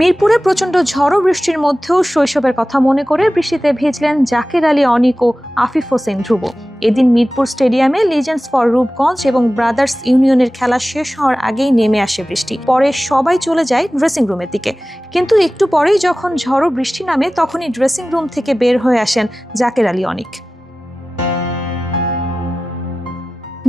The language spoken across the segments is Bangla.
মিরপুরে প্রচণ্ড ঝড় বৃষ্টির মধ্যেও শৈশবের কথা মনে করে বৃষ্টিতে ভিজলেন জাকের আলী অনিক ও আফিফ হোসেন ধ্রুব। এদিন মিরপুর স্টেডিয়ামে লিজেন্ডস ফর রূপগঞ্জ এবং ব্রাদার্স ইউনিয়নের খেলা শেষ হওয়ার আগেই নেমে আসে বৃষ্টি। পরে সবাই চলে যায় ড্রেসিং রুমের দিকে, কিন্তু একটু পরেই যখন ঝড় বৃষ্টি নামে তখনই ড্রেসিং রুম থেকে বের হয়ে আসেন জাকের আলী অনিক।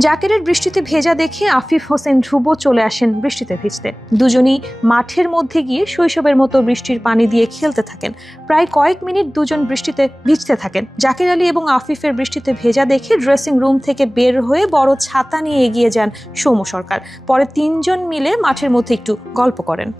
জাকেরের বৃষ্টিতে ভেজা দেখে আফিফ হোসেন ধ্রুব চলে আসেন বৃষ্টিতে ভিজতে। দুজনই মাঠের মধ্যে গিয়ে শৈশবের মতো বৃষ্টির পানি দিয়ে খেলতে থাকেন। প্রায় কয়েক মিনিট দুজন বৃষ্টিতে ভিজতে থাকেন। জাকের আলী এবং আফিফের বৃষ্টিতে ভেজা দেখে ড্রেসিং রুম থেকে বের হয়ে বড় ছাতা নিয়ে এগিয়ে যান সৌম্য সরকার। পরে তিনজন মিলে মাঠের মধ্যে একটু গল্প করেন।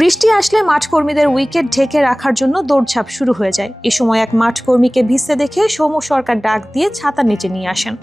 বৃষ্টি আসলে মাঠকর্মীদের উইকেট ঢেকে রাখার জন্য দৌড়ঝাঁপ শুরু হয়ে যায়। এ সময় এক মাঠকর্মীকে ভিজতে দেখে সৌম্য সরকার ডাক দিয়ে ছাতার নিচে নিয়ে আসেন।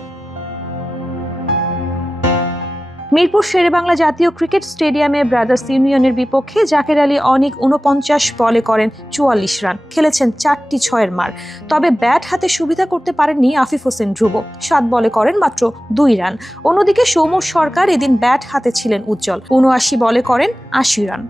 মিরপুর শেরেবাংলা জাতীয় ক্রিকেট স্টেডিয়ামে ব্রাদার্স ইউনিয়নের বিপক্ষে জাকের আলী অনিক ৪৯ বলে করেন ৪৪ রান, খেলেছেন ৪টি ৬-এর মার। তবে ব্যাট হাতে সুবিধা করতে পারেননি আফিফ হোসেন ধ্রুব, ৭ বলে করেন মাত্র ২ রান। অন্যদিকে সৌম্য সরকার এদিন ব্যাট হাতে ছিলেন উজ্জ্বল, ৭৯ বলে করেন ৮০ রান।